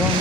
son.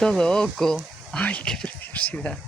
Todo oco. ¡Ay, qué preciosidad!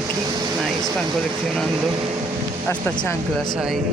Aquí máis van coleccionando hasta chanclas hai.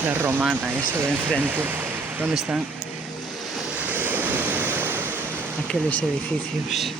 La romana, esa de enfrente, donde están aqueles edificios.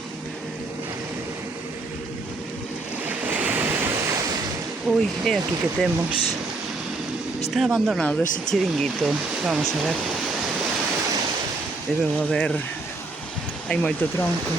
Ui, é aquí que temos. Está abandonado ese chiringuito. Vamos a ver. Debe haber... Hai moito tronco.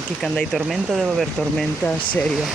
Aquí cando hai tormenta, debe haber tormenta seria.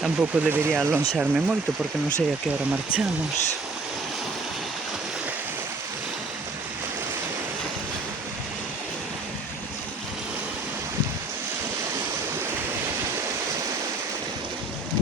Tampouco debería alonxarme moito porque non sei a que hora marchamos.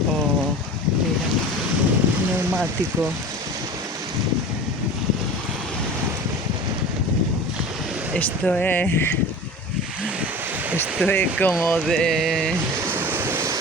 Oh, mira, neumático. Isto é como de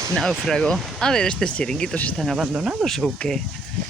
náufrago. A ver, estes chiringuitos están abandonados ou que?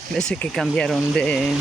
Vese que cambiaron de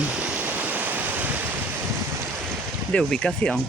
ubicación.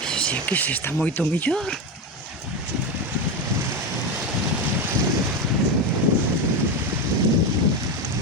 Si é que se está moito mellor.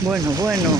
Bueno.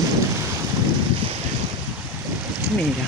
Mira.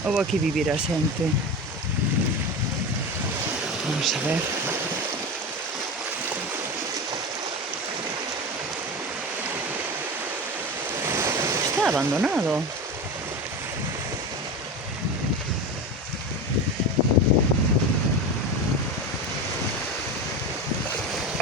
Ou aquí vivir a xente. Vamos a ver. Está abandonado.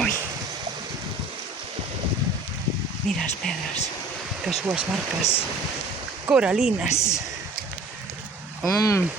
Oi. Mira as pedras, cas súas marcas coralinas.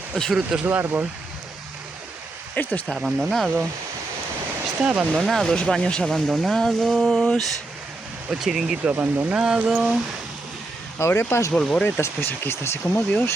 Os frutos do árbol. Isto está abandonado. Está abandonado, os baños abandonados, o chiringuito abandonado. Ahora é para as bolboretas, pois aquí estáse como Dios.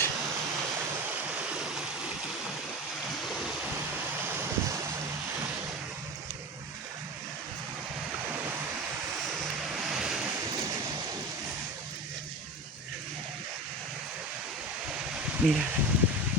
Mira,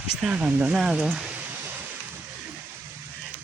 está abandonado.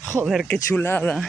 Joder, qué chulada.